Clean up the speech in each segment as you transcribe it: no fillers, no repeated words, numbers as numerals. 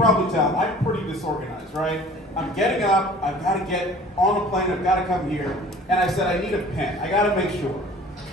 probably tell, I'm pretty disorganized, right? I'm getting up, I've got to get on a plane, I've got to come here, and I said, I need a pen. I got to make sure.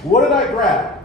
What did I grab?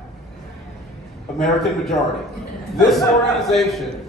American Majority. This organization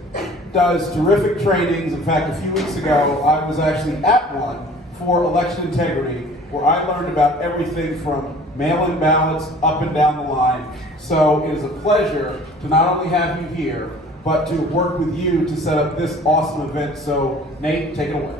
does terrific trainings. In fact, a few weeks ago, I was actually at one for election integrity, where I learned about everything from mail-in ballots up and down the line. So it is a pleasure to not only have you here, but to work with you to set up this awesome event. So Nate, take it away.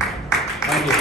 Thank you.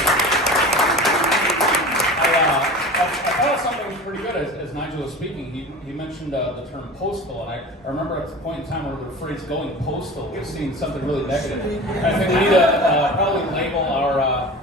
I thought something was pretty good as Nigel was speaking. He mentioned the term postal, and I remember at the point in time where the phrase going postal was seen something really negative. I think we need to probably label our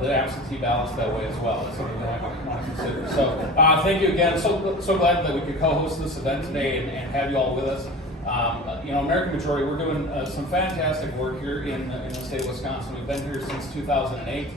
the absentee ballots that way as well. That's something that I want to consider. So thank you again. So glad that we could co-host this event today and have you all with us. American Majority, we're doing some fantastic work here in the state of Wisconsin. We've been here since 2008.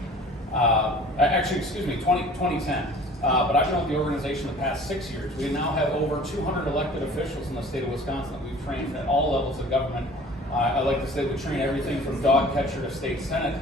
2010. But I've been with the organization the past 6 years. We now have over 200 elected officials in the state of Wisconsin that we've trained at all levels of government. I like to say we train everything from dog catcher to state senate.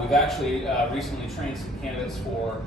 We've actually recently trained some candidates for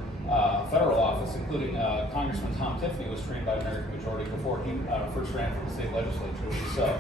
federal office, including Congressman Tom Tiffany was trained by American Majority before he first ran for the state legislature. So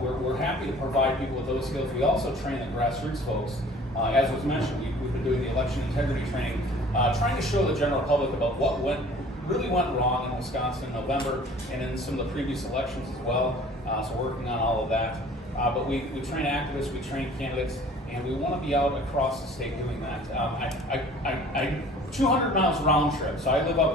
we're happy to provide people with those skills. We also train the grassroots folks. As was mentioned, we've been doing the election integrity training, trying to show the general public about what really went wrong in Wisconsin in November and in some of the previous elections as well. So working on all of that. But we train activists, we train candidates, and we want to be out across the state doing that. I 200 miles round trip, so I live up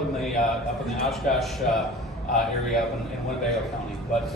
in the Oshkosh area up in Winnebago County. But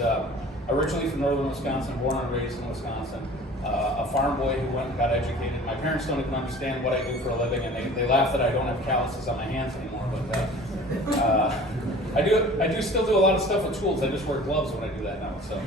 originally from northern Wisconsin, born and raised in Wisconsin. A farm boy who went and got educated. My parents don't even understand what I do for a living, and they laugh that I don't have calluses on my hands anymore. But I do still do a lot of stuff with tools. I just wear gloves when I do that now. So,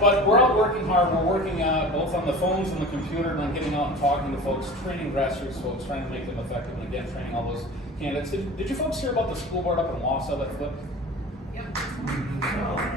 but we're out working hard. We're working both on the phones and the computer, and on getting out and talking to folks, training grassroots folks, trying to make them effective, and again training all those candidates. Did you folks hear about the school board up in Wausau that flipped?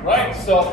Right, so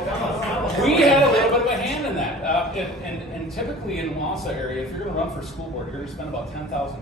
we had a little bit of a hand in that. And typically in Wausau area, if you're going to run for school board, you're going to spend about $10,000 as a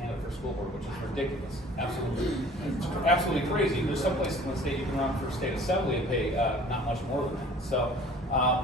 candidate for school board, which is ridiculous. Absolutely crazy. There's some places in the state you can run for state assembly and pay not much more than that. So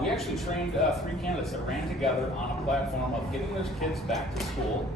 we actually trained 3 candidates that ran together on a platform of getting those kids back to school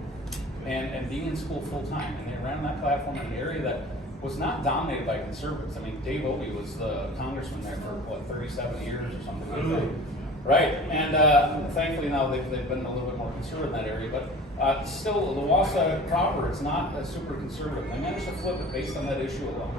and being in school full time. And they ran on that platform in an area that was not dominated by conservatives. I mean, Dave Obey was the congressman there for, 37 years or something like that. Right, and thankfully now they've been a little bit more conservative in that area, but still, the Wausau proper, it's not super conservative. They managed to flip it based on that issue alone.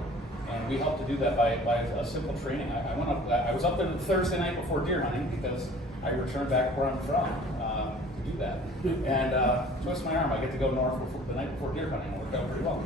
And we helped to do that by a simple training. I was up there Thursday night before deer hunting because I returned back where I'm from to do that. And twist my arm, I get to go north the night before deer hunting. It worked out pretty well.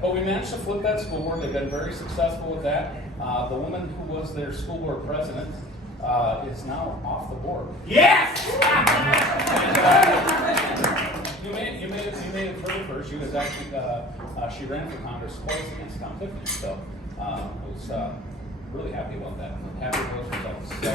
But we managed to flip that school board. They've been very successful with that. The woman who was their school board president is now off the board. Yes! You may have heard of her. She was actually she ran for Congress twice against Tom Tiffany. So I was really happy about that. I'm happy with those results. So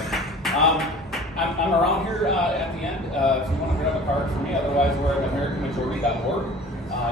I'm around here at the end. If you want to grab a card for me, otherwise we're at AmericanMajority.org.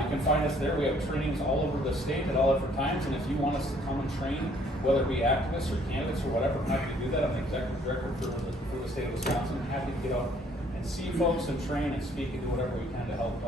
You can find us there. We have trainings all over the state at all different times, and if you want us to come and train, whether it be activists or candidates or whatever, I'm happy to do that. I'm the executive director for the state of Wisconsin. I'm happy to get out and see folks and train and speak and do whatever we can to help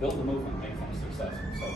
build the movement and make things successful. So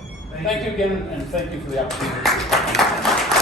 thank you again, and thank you for the opportunity.